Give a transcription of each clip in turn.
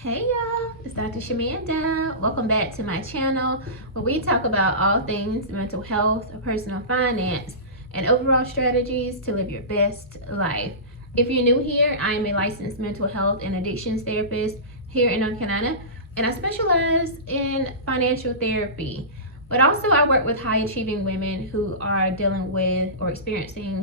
Hey y'all, it's Dr. Shamanda. Welcome back to my channel where we talk about all things mental health, personal finance, and overall strategies to live your best life. If you're new here, I am a licensed mental health and addictions therapist here in North Carolina, and I specialize in financial therapy. But also I work with high achieving women who are dealing with or experiencing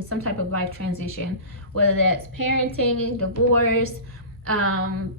some type of life transition, whether that's parenting, divorce,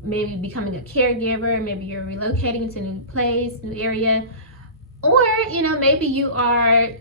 maybe becoming a caregiver, maybe you're relocating to a new place, new area, or maybe you are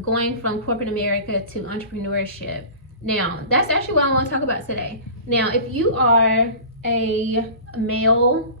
going from corporate America to entrepreneurship. Now that's actually what I want to talk about today. Now if you are a male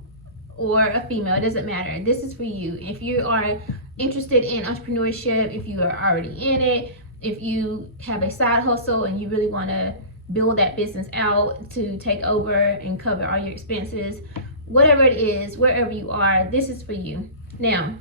or a female, it doesn't matter, this is for you. If you are interested in entrepreneurship, if you are already in it, if you have a side hustle and you really want to build that business out to take over and cover all your expenses, whatever it is, wherever you are, this is for you. Now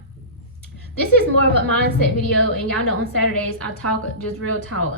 this is more of a mindset video, and y'all know on Saturdays I talk just real talk.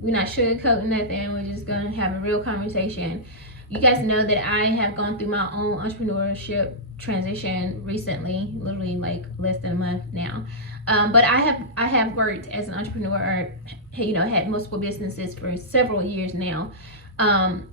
We're not sugarcoating nothing, we're just gonna have a real conversation. You guys know that I have gone through my own entrepreneurship transition recently, literally like less than a month now. But I have worked as an entrepreneur, had multiple businesses for several years now,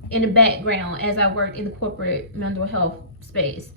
in the background as I worked in the corporate mental health space.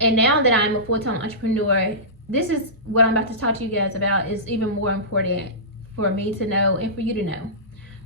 And now that I'm a full-time entrepreneur, this is what I'm about to talk to you guys about is even more important for me to know and for you to know.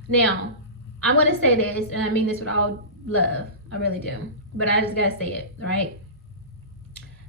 Now, I'm going to say this, and I mean this with all love, I really do, but I just gotta say it, all right?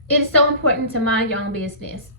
It is so important to mind your own business,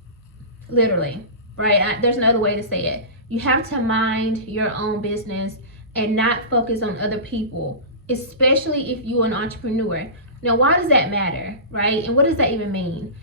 literally, right? There's no other way to say it. You have to mind your own business and not focus on other people, especially if you're an entrepreneur. Now, why does that matter, right? And what does that even mean?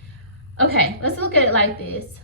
Okay, let's look at it like this.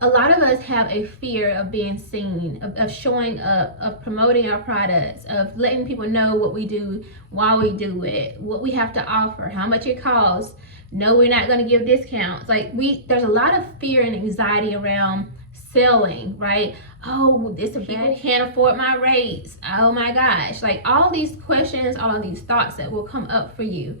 A lot of us have a fear of being seen, of showing up, of promoting our products, of letting people know what we do, why we do it, what we have to offer, how much it costs. No, we're not going to give discounts. There's a lot of fear and anxiety around selling, right? Oh, people can't afford my rates. Oh my gosh. Like all these questions, all of these thoughts that will come up for you.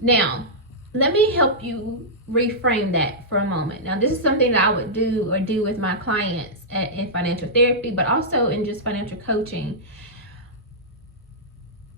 Now, let me help you reframe that for a moment. Now, this is something that I would do with my clients in financial therapy, but also in just financial coaching.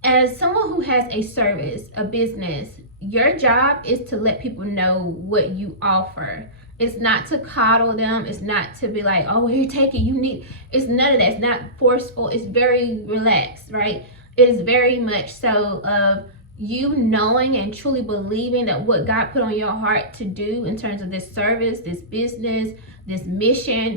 As someone who has a service, a business, your job is to let people know what you offer. It's not to coddle them. It's not to be like, oh, here, take it, you need. It's none of that. It's not forceful. It's very relaxed, right? It is very much so of you knowing and truly believing that what God put on your heart to do in terms of this service, this business, this mission,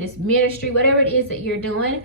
this ministry, whatever it is that you're doing,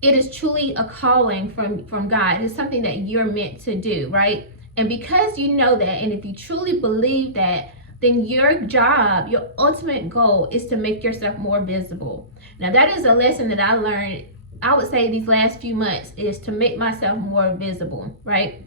it is truly a calling from God. It's something that you're meant to do, right? And because you know that, and if you truly believe that, then your job, your ultimate goal is to make yourself more visible. Now, that is a lesson that I learned, I would say these last few months, is to make myself more visible, right?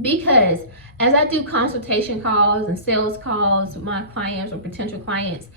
Because as I do consultation calls and sales calls with my clients or potential clients,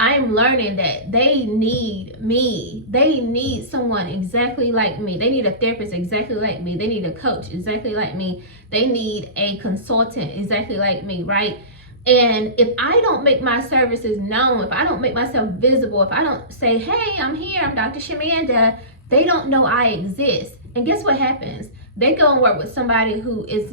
I'm learning that they need me. They need someone exactly like me. They need a therapist exactly like me. They need a coach exactly like me. They need a consultant exactly like me, right? And if I don't make my services known, if I don't make myself visible, if I don't say, hey, I'm here, I'm Dr. Shamanda, they don't know I exist. And guess what happens? They go and work with somebody who is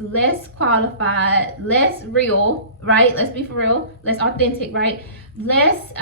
less qualified, less real, right? Let's be for real, less authentic, right? Less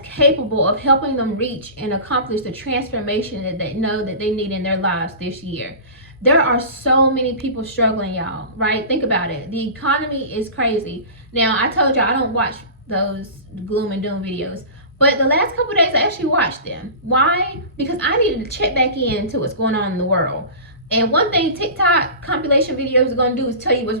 capable of helping them reach and accomplish the transformation that they know that they need in their lives this year. There are so many people struggling, y'all, right? Think about it. The economy is crazy. Now, I told y'all I don't watch those gloom and doom videos, but the last couple of days I actually watched them. Why? Because I needed to check back into what's going on in the world. And one thing TikTok compilation videos are going to do is tell you what's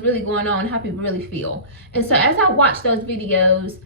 really going on and how people really feel. And so as I watched those videos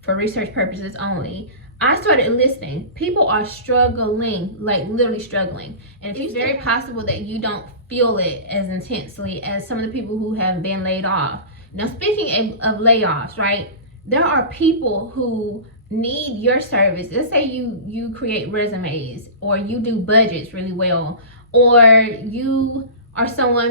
for research purposes only, I started listening. People are struggling, like literally struggling. And it's very possible that you don't feel it as intensely as some of the people who have been laid off. Now, speaking of layoffs, right? There are people who need your service. Let's say you create resumes, or you do budgets really well, or you are someone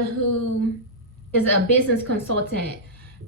who is a business consultant,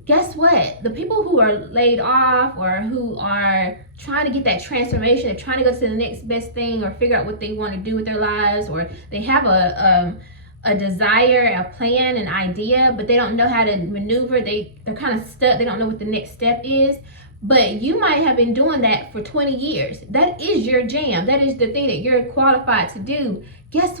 guess what? The people who are laid off or who are trying to get that transformation, they're trying to go to the next best thing or figure out what they want to do with their lives, or they have a desire, a plan, an idea, but they don't know how to maneuver. They're kind of stuck. They don't know what the next step is. But you might have been doing that for 20 years. That is your jam. That is the thing that you're qualified to do. Guess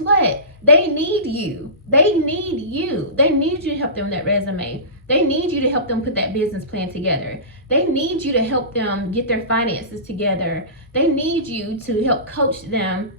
what? They need you. They need you. They need you to help them with that resume. They need you to help them put that business plan together. They need you to help them get their finances together. They need you to help coach them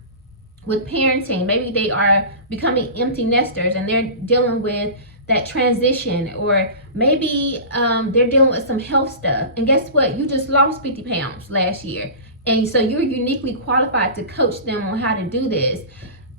with parenting. Maybe they are becoming empty nesters and they're dealing with that transition, or maybe they're dealing with some health stuff. And guess what? You just lost 50 pounds last year. And so you're uniquely qualified to coach them on how to do this.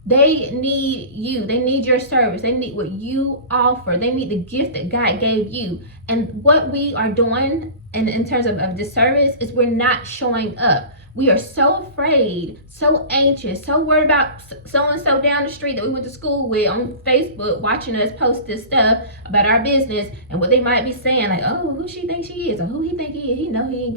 They need you. They need your service. They need what you offer. They need the gift that God gave you. And what we are doing in terms of this service is we're not showing up. We are so afraid, so anxious, so worried about so-and-so down the street that we went to school with on Facebook watching us post this stuff about our business and what they might be saying, like, oh, who she thinks she is, or who he think he is. He know he ain't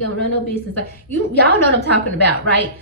gonna run no business. Like, y'all know what I'm talking about, right?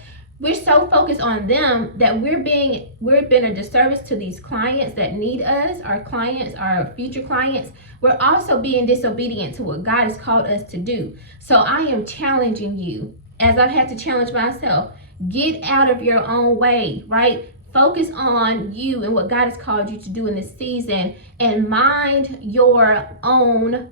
We're so focused on them that we're being a disservice to these clients that need us, our clients, our future clients. We're also being disobedient to what God has called us to do. So I am challenging you, as I've had to challenge myself, get out of your own way, right? Focus on you and what God has called you to do in this season, and mind your own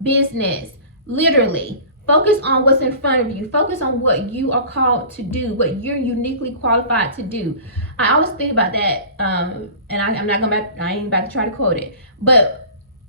business. Literally, focus on what's in front of you. Focus on what you are called to do, what you're uniquely qualified to do. I always think about that, and I ain't about to try to quote it, but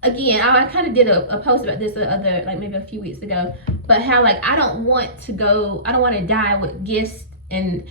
again, I kind of did a post about this maybe a few weeks ago, but how I don't want to die with gifts and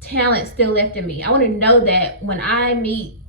talent still left in me. I want to know that when I meet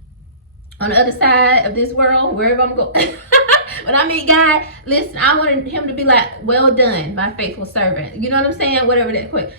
on the other side of this world, wherever I'm going, when I meet God, listen, I wanted him to be like, well done, my faithful servant. You know what I'm saying? Whatever that quick.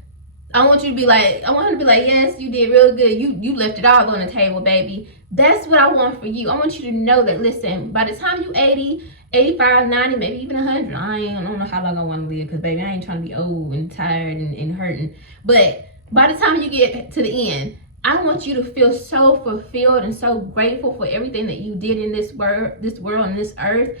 I want him to be like, yes, you did real good. You left it all on the table, baby. That's what I want for you. I want you to know that, listen, by the time you 80, 85, 90, maybe even 100, I don't know how long I want to live, because, baby, I ain't trying to be old and tired and hurting. But by the time you get to the end, I want you to feel so fulfilled and so grateful for everything that you did in this world and this earth,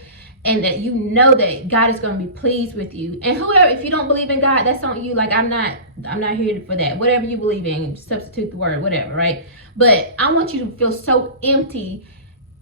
and that you know that God is going to be pleased with you. And whoever, if you don't believe in God, that's on you. I'm not here for that. Whatever you believe in, substitute the word, whatever, right? But I want you to feel so empty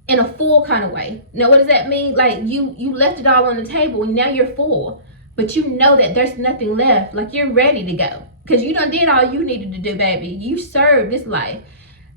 in a full kind of way. Now, what does that mean? You left it all on the table and now you're full, but you know that there's nothing left. You're ready to go because you done did all you needed to do, baby. You served this life.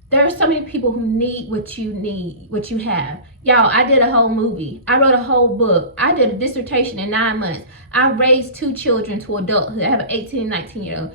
There are so many people who need, what you have. Y'all, I did a whole movie. I wrote a whole book. I did a dissertation in 9 months. I raised 2 children to adulthood. I have an 18 and 19-year-old.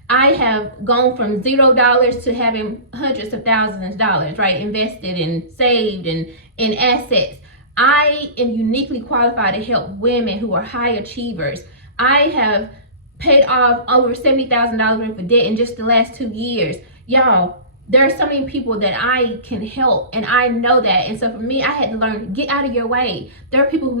I have gone from $0 to having hundreds of thousands of dollars, right? Invested and saved and in assets. I am uniquely qualified to help women who are high achievers. I have paid off over $70,000 worth of debt in just the last 2 years. Y'all, there are so many people that I can help, and I know that. And so for me, I had to learn, get out of your way. There are people who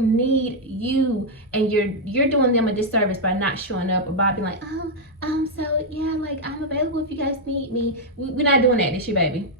need you, and you're doing them a disservice by not showing up, or by being like, so yeah, I'm available if you guys need me. We're not doing that this year, baby.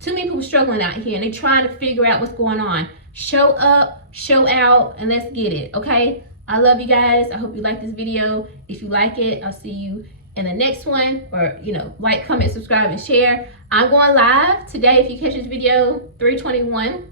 Too many people struggling out here, and they're trying to figure out what's going on. Show up, show out, and let's get it, okay? I love you guys. I hope you like this video. If you like it, I'll see you in the next one, or like, comment, subscribe, and share. I'm going live today. If you catch this video 3/21,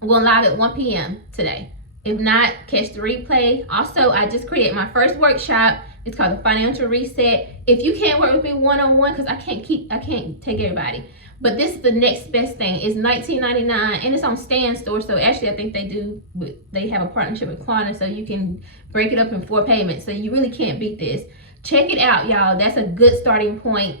I'm going live at 1 p.m. today. If not, catch the replay. Also, I just created my first workshop. It's called the Financial Reset. If you can't work with me one-on-one, because I can't take everybody, but this is the next best thing. It's $19.99, and it's on Stan Store. So actually, I think they have a partnership with Klarna, so you can break it up in 4 payments. So you really can't beat this. Check it out, y'all. That's a good starting point.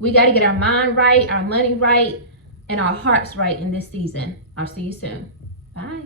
We got to get our mind right, our money right, and our hearts right in this season. I'll see you soon. Bye.